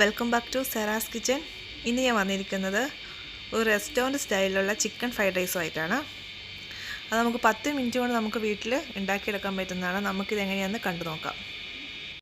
Welcome back to Sera's kitchen. ഇന്ന് ഞാൻ വന്നിരിക്കുന്നത് ഒരു റെസ്റ്റോറൻറ്റ് സ്റ്റൈലിലുള്ള ചിക്കൻ ഫ്രൈഡ് റൈസുമായിട്ടാണ്. അത് നമുക്ക് 10 മിനിറ്റ് കൊണ്ട് നമുക്ക് വീട്ടിൽ ഉണ്ടാക്കിയെടുക്കാൻ പറ്റുന്നതാണ്. നമുക്കിത് എങ്ങനെയാണെന്ന് കണ്ടു നോക്കാം.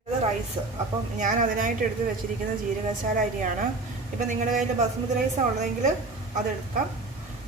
ഇത് റൈസ്, അപ്പം ഞാൻ അതിനായിട്ട് എടുത്ത് വെച്ചിരിക്കുന്നത് ജീരകശാല അരിയാണ്. ഇപ്പം നിങ്ങളുടെ കയ്യിൽ ബസുമതി റൈസാണ് ഉള്ളതെങ്കിൽ അതെടുക്കാം.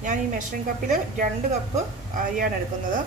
ഞാൻ ഈ മെഷറിംഗ് കപ്പിൽ 2 കപ്പ് അരിയാണ് എടുക്കുന്നത്.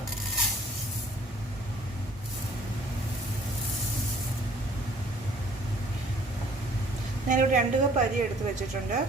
ഞാനിവിടെ 2 കപ്പ് അരി എടുത്ത് വെച്ചിട്ടുണ്ട്.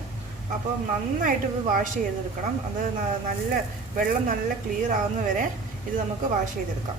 അപ്പോൾ നന്നായിട്ട് ഇത് വാഷ് ചെയ്തെടുക്കണം. അത് നല്ല വെള്ളം നല്ല ക്ലിയർ ആവുന്ന വരെ ഇത് നമുക്ക് വാഷ് ചെയ്തെടുക്കാം.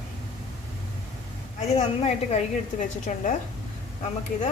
അരി നന്നായിട്ട് കഴുകിയെടുത്ത് വെച്ചിട്ടുണ്ട്. നമുക്കിത്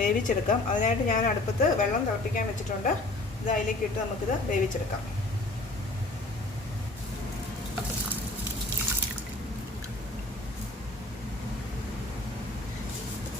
വേവിച്ചെടുക്കാം. അതിനായിട്ട് ഞാൻ അടുപ്പത്ത് വെള്ളം തിളപ്പിക്കാൻ വെച്ചിട്ടുണ്ട്. ഇത് അതിലേക്ക് ഇട്ട് നമുക്കിത് വേവിച്ചെടുക്കാം.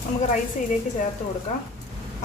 നമുക്ക് റൈസ് ഇതിലേക്ക് ചേർത്ത് കൊടുക്കാം.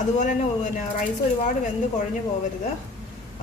അതുപോലെ തന്നെ റൈസ് ഒരുപാട് വെന്ത് കുഴഞ്ഞു പോകരുത്.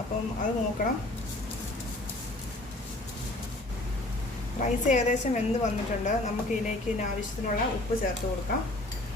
അപ്പം അത് നോക്കണം. റൈസ് ഏകദേശം വെന്ത് വന്നിട്ടുണ്ട്. നമുക്ക് ഇതിലേക്ക് ആവശ്യത്തിനുള്ള ഉപ്പ് ചേർത്ത് കൊടുക്കാം.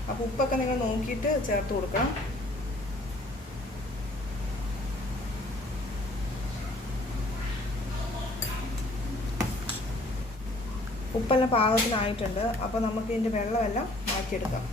അപ്പോൾ ഉപ്പൊക്കെ നിങ്ങൾ നോക്കിയിട്ട് ചേർത്ത് കൊടുക്കാം. ഉപ്പെല്ലാം പാകത്തിനായിട്ടുണ്ട്. അപ്പോൾ നമുക്ക് ഇതിൻ്റെ വെള്ളമെല്ലാം മാറ്റിയെടുക്കാം.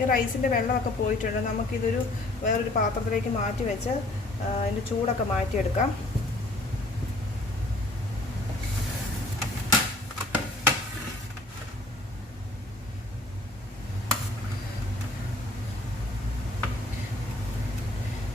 ഈ റൈസിൻ്റെ വെള്ളമൊക്കെ പോയിട്ടുണ്ട്. നമുക്കിതൊരു വേറൊരു പാത്രത്തിലേക്ക് മാറ്റി വെച്ച് അതിൻ്റെ ചൂടൊക്കെ മാറ്റിയെടുക്കാം.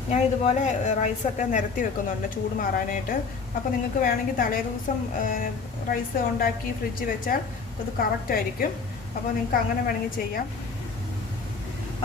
ഞാൻ ഇതുപോലെ റൈസൊക്കെ നിരത്തി വെക്കുന്നുണ്ട് ചൂട് മാറാനായിട്ട്. അപ്പോൾ നിങ്ങൾക്ക് വേണമെങ്കിൽ തലേ ദിവസം റൈസ് ഉണ്ടാക്കി ഫ്രിഡ്ജിൽ വെച്ചാൽ അത് കറക്റ്റായിരിക്കും. അപ്പോൾ നിങ്ങൾക്ക് അങ്ങനെ വേണമെങ്കിൽ ചെയ്യാം.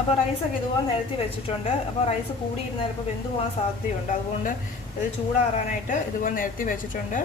അപ്പോൾ റൈസൊക്കെ ഇതുപോലെ നിരത്തി വെച്ചിട്ടുണ്ട്. അപ്പോൾ റൈസ് കൂടിയിരുന്നാൽ ചിലപ്പോൾ വെന്ത് പോകാൻ സാധ്യതയുണ്ട്. അതുകൊണ്ട് ഇത് ചൂടാറാനായിട്ട് ഇതുപോലെ നിരത്തി വെച്ചിട്ടുണ്ട്.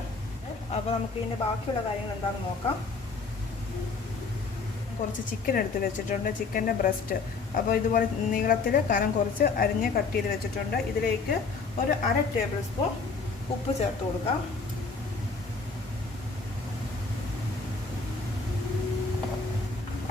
അപ്പോൾ നമുക്ക് ഇതിൻ്റെ ബാക്കിയുള്ള കാര്യങ്ങൾ എന്താണെന്ന് നോക്കാം. കുറച്ച് ചിക്കൻ എടുത്ത് വെച്ചിട്ടുണ്ട്, ചിക്കൻ്റെ ബ്രസ്റ്റ്. അപ്പോൾ ഇതുപോലെ നീളത്തിൽ കനം കുറച്ച് അരിഞ്ഞ് കട്ട് ചെയ്ത് വെച്ചിട്ടുണ്ട്. ഇതിലേക്ക് ഒരു 1/2 ടേബിൾ സ്പൂൺ ഉപ്പ് ചേർത്ത് കൊടുക്കാം.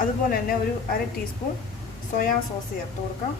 അതുപോലെ തന്നെ ഒരു 1/2 ടീസ്പൂൺ സോയാ സോസ് ചേർത്ത് കൊടുക്കാം.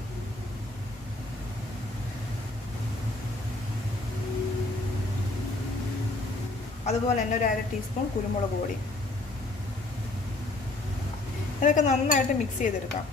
അതുപോലെ തന്നെ ഒരു 1/2 ടീസ്പൂൺ കുരുമുളക് പൊടി. ഇതൊക്കെ നന്നായിട്ട് മിക്സ് ചെയ്തെടുക്കാം.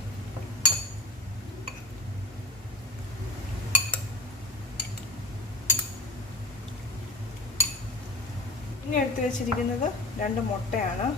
പിന്നെ എടുത്ത് വെച്ചിരിക്കുന്നത് 2 മുട്ടയാണ്.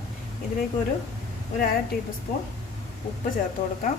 ഇതിലേക്ക് ഒരു 1/2 ടേബിൾ സ്പൂൺ ഉപ്പ് ചേർത്ത് കൊടുക്കാം.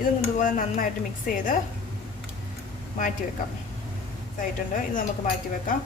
ഇതൊന്നും ഇതുപോലെ നന്നായിട്ട് മിക്സ് ചെയ്ത് മാറ്റി വെക്കാം. ആയിട്ടുണ്ട്. ഇത് നമുക്ക് മാറ്റി വെക്കാം.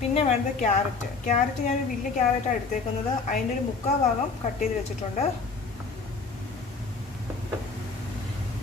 പിന്നെ വേണ്ടത് ക്യാരറ്റ് ഞാനൊരു വലിയ ക്യാരറ്റാണ് എടുത്തേക്കുന്നത്. അതിൻ്റെ ഒരു 3/4 ഭാഗം കട്ട് ചെയ്ത് വെച്ചിട്ടുണ്ട്.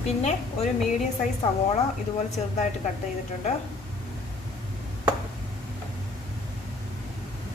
പിന്നെ ഒരു മീഡിയം സൈസ് സവോള ഇതുപോലെ ചെറുതായിട്ട് കട്ട് ചെയ്തിട്ടുണ്ട്.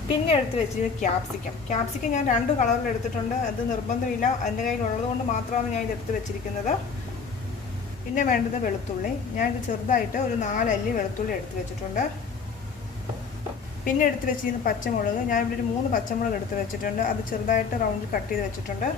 പിന്നെ എടുത്ത് വെച്ചിട്ട് ക്യാപ്സിക്കം ഞാൻ 2 കളറിൽ എടുത്തിട്ടുണ്ട്. അത് നിർബന്ധമില്ല, എൻ്റെ കയ്യിലുള്ളത് കൊണ്ട് മാത്രമാണ് ഞാൻ ഇതെടുത്ത് വെച്ചിരിക്കുന്നത്. പിന്നെ വേണ്ടത് വെളുത്തുള്ളി. ഞാനിത് ചെറുതായിട്ട് ഒരു 4 അല്ലി വെളുത്തുള്ളി എടുത്ത് വെച്ചിട്ടുണ്ട്. പിന്നെ എടുത്ത് വെച്ചിരുന്ന പച്ചമുളക്, ഞാനിവിടെ ഒരു 3 പച്ചമുളക് എടുത്ത് വെച്ചിട്ടുണ്ട്. അത് ചെറുതായിട്ട് റൗണ്ടിൽ കട്ട് ചെയ്ത് വെച്ചിട്ടുണ്ട്.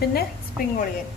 പിന്നെ സ്പ്രിംഗ് ഓണിയൻ.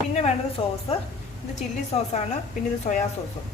പിന്നെ വേണ്ടത് സോസ്. ഇത് ചില്ലി സോസാണ്. പിന്നെ ഇത് സോയാ സോസും.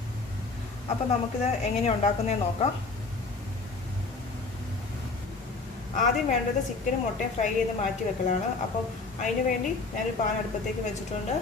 അപ്പോൾ നമുക്കിത് എങ്ങനെയാണ് ഉണ്ടാക്കുന്നതെന്ന് നോക്കാം. ആദ്യം വേണ്ടത് ചിക്കനും മുട്ടയും ഫ്രൈ ചെയ്ത് മാറ്റി വെക്കലാണ്. അപ്പം അതിന് വേണ്ടി ഞാനൊരു പാൻ അടുപ്പത്തേക്ക് വെച്ചിട്ടുണ്ട്.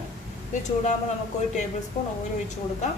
ഇത് ചൂടാകുമ്പോൾ നമുക്ക് 1 ടേബിൾ സ്പൂൺ ഓയിൽ ഒഴിച്ച് കൊടുക്കാം.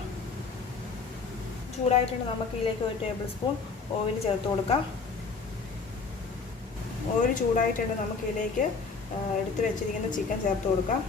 ചൂടായിട്ടുണ്ട്. നമുക്ക് ഇതിലേക്ക് 1 ടേബിൾ സ്പൂൺ ഓയിൽ ചേർത്ത് കൊടുക്കാം. ഓയിൽ ചൂടായിട്ടുണ്ട്. നമുക്ക് ഇതിലേക്ക് എടുത്ത് വെച്ചിരിക്കുന്ന ചിക്കൻ ചേർത്ത് കൊടുക്കാം.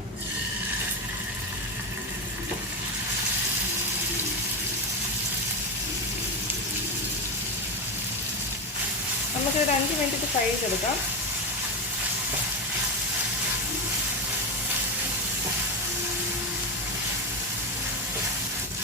നമുക്കൊരു 5 മിനിറ്റ് ഫ്രൈ ചെയ്തെടുക്കാം.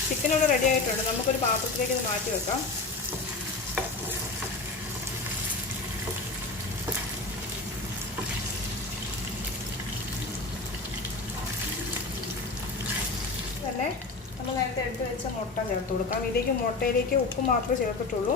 ചിക്കൻ ഇവിടെ റെഡി ആയിട്ടുണ്ട്. നമുക്കൊരു പാത്രത്തിലേക്ക് ഇത് മാറ്റി വെക്കാം. എടുത്ത് വെച്ച മുട്ട ചേർത്ത് കൊടുക്കാം. ഇതിലേക്ക് മുട്ടയിലേക്ക് ഉപ്പ് മാത്രമേ ചേർത്തിട്ടുള്ളൂ.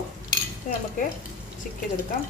ഇത് നമുക്ക് ചിക്ക് ചെയ്തെടുക്കാം.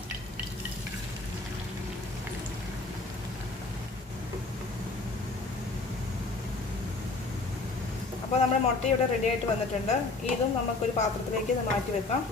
അപ്പോൾ നമ്മുടെ മുട്ട ഇവിടെ റെഡി ആയിട്ട് വന്നിട്ടുണ്ട്. ഇതും നമുക്കൊരു പാത്രത്തിലേക്ക് മാറ്റി വെക്കാം.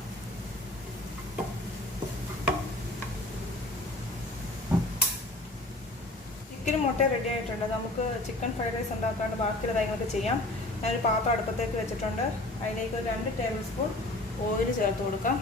ചിക്കനും മുട്ട റെഡി ആയിട്ടുണ്ട്. നമുക്ക് ചിക്കൻ ഫ്രൈഡ് റൈസ് ഉണ്ടാക്കാണ്ട് ബാക്കിയുള്ള കാര്യങ്ങളൊക്കെ ചെയ്യാം. ഞാനൊരു പാത്രം അടുപ്പത്തേക്ക് വെച്ചിട്ടുണ്ട്. അതിലേക്ക് ഒരു 2 ടേബിൾ സ്പൂൺ ഓയിൽ ചേർത്ത് കൊടുക്കാം.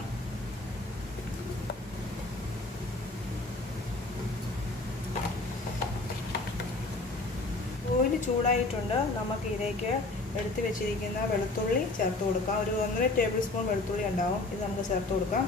ഓയിൽ ചൂടായിട്ടുണ്ട്. നമുക്ക് ഇതിലേക്ക് എടുത്ത് വെച്ചിരിക്കുന്ന വെളുത്തുള്ളി ചേർത്ത് കൊടുക്കാം. ഒരു 1.5 ടേബിൾ സ്പൂൺ വെളുത്തുള്ളി ഉണ്ടാവും. ഇത് നമുക്ക് ചേർത്ത് കൊടുക്കാം.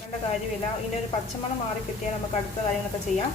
വേണ്ട കാര്യമില്ല. ഇനി ഒരു പച്ചമണം മാറി കിട്ടിയാൽ നമുക്ക് അടുത്ത കാര്യങ്ങളൊക്കെ ചെയ്യാം.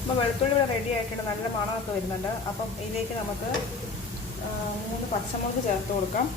അപ്പോൾ വെളുത്തുള്ളി ഇവിടെ റെഡി ആയിട്ടുണ്ട്. നല്ല മണമൊക്കെ വരുന്നുണ്ട്. അപ്പം ഇതിലേക്ക് നമുക്ക് 3 പച്ചമുളക് ചേർത്ത് കൊടുക്കാം.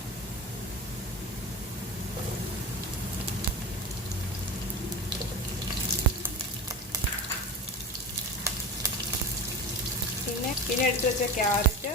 പിന്നെ എടുത്ത് വെച്ച ക്യാരറ്റ്,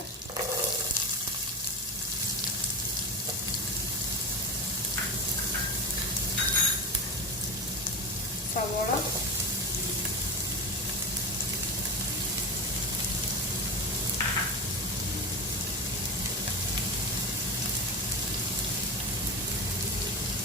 സവോള,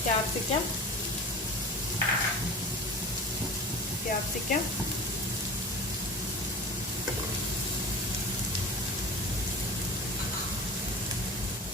ക്യാപ്സിക്കം,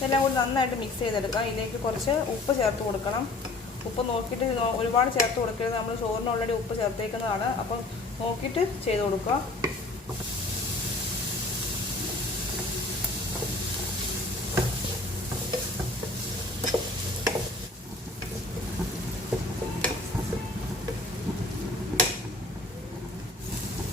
ഇതെല്ലാം കൂടി നന്നായിട്ട് മിക്സ് ചെയ്തെടുക്കാം. ഇതിലേക്ക് കുറച്ച് ഉപ്പ് ചേർത്ത് കൊടുക്കണം. ഉപ്പ് നോക്കിയിട്ട് ഒരുപാട് ചേർത്ത് കൊടുക്കരുത്. നമ്മൾ ചോറിന് ഓൾറെഡി ഉപ്പ് ചേർത്തേക്കുന്നതാണ്. അപ്പം നോക്കിയിട്ട് ചെയ്ത് കൊടുക്കുക.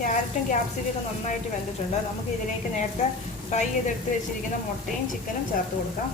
ക്യാരറ്റും ക്യാപ്സിക്കും നന്നായിട്ട് വെന്തിട്ടുണ്ട്. നമുക്ക് ഇതിലേക്ക് നേരത്തെ ഫ്രൈ ചെയ്തെടുത്ത് വെച്ചിരിക്കുന്ന മുട്ടയും ചിക്കനും ചേർത്ത് കൊടുക്കാം.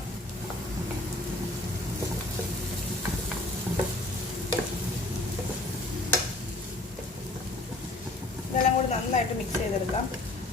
ഇതെല്ലാം കൂടി നന്നായിട്ട് മിക്സ് ചെയ്തെടുക്കാം.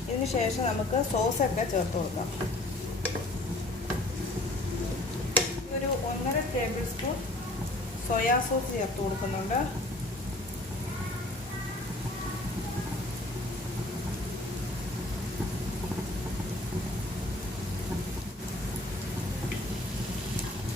ഇതിന് ശേഷം നമുക്ക് സോസൊക്കെ ചേർത്ത് കൊടുക്കാം. ഒരു 1.5 ടേബിൾ സ്പൂൺ സോയാ സോസ് ചേർത്ത് കൊടുക്കുന്നുണ്ട്.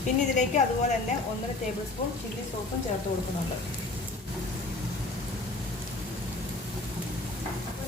പിന്നെ ഇതിലേക്ക് അതുപോലെ തന്നെ 1.5 ടേബിൾ സ്പൂൺ ചില്ലി സോസും ചേർത്ത് കൊടുക്കുന്നുണ്ട്.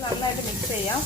നന്നായിട്ട് മിക്സ് ചെയ്യാം.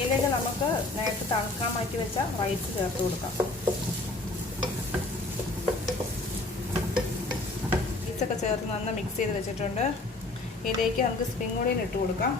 ഇതിലേക്ക് നമുക്ക് നേരത്തെ തണുക്കാൻ മാറ്റി വെച്ച റൈസ് ചേർത്ത് കൊടുക്കാം. റൈസൊക്കെ ചേർത്ത് നന്നായി മിക്സ് ചെയ്ത് വെച്ചിട്ടുണ്ട്. ഇതിലേക്ക് നമുക്ക് സ്പ്രിംഗ് ഓണിയൻ ഇട്ട് കൊടുക്കാം.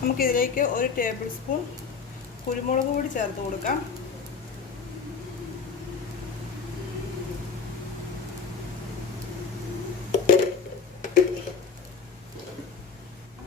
നമുക്കിതിലേക്ക് 1 ടേബിൾ സ്പൂൺ കുരുമുളക് പൊടി ചേർത്ത് കൊടുക്കാം.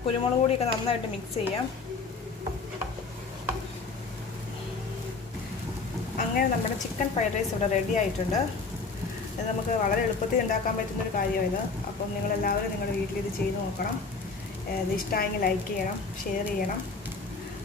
കുരുമുളക് പൊടിയൊക്കെ നന്നായിട്ട് മിക്സ് ചെയ്യാം. അങ്ങനെ നമ്മുടെ ചിക്കൻ ഫ്രൈഡ് റൈസ് ഇവിടെ റെഡി ആയിട്ടുണ്ട്. ഇത് നമുക്ക് വളരെ എളുപ്പത്തിൽ ഉണ്ടാക്കാൻ പറ്റുന്നൊരു കാര്യമാണിത്. അപ്പം നിങ്ങളെല്ലാവരും നിങ്ങളുടെ വീട്ടിൽ ഇത് ചെയ്ത് നോക്കണം. ഇത് ഇഷ്ടമായെങ്കിൽ ലൈക്ക് ചെയ്യണം, ഷെയർ ചെയ്യണം.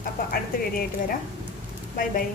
അപ്പോൾ അടുത്ത വീഡിയോ ആയിട്ട് വരാം. Bye bye.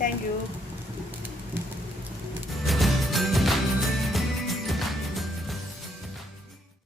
Thank you.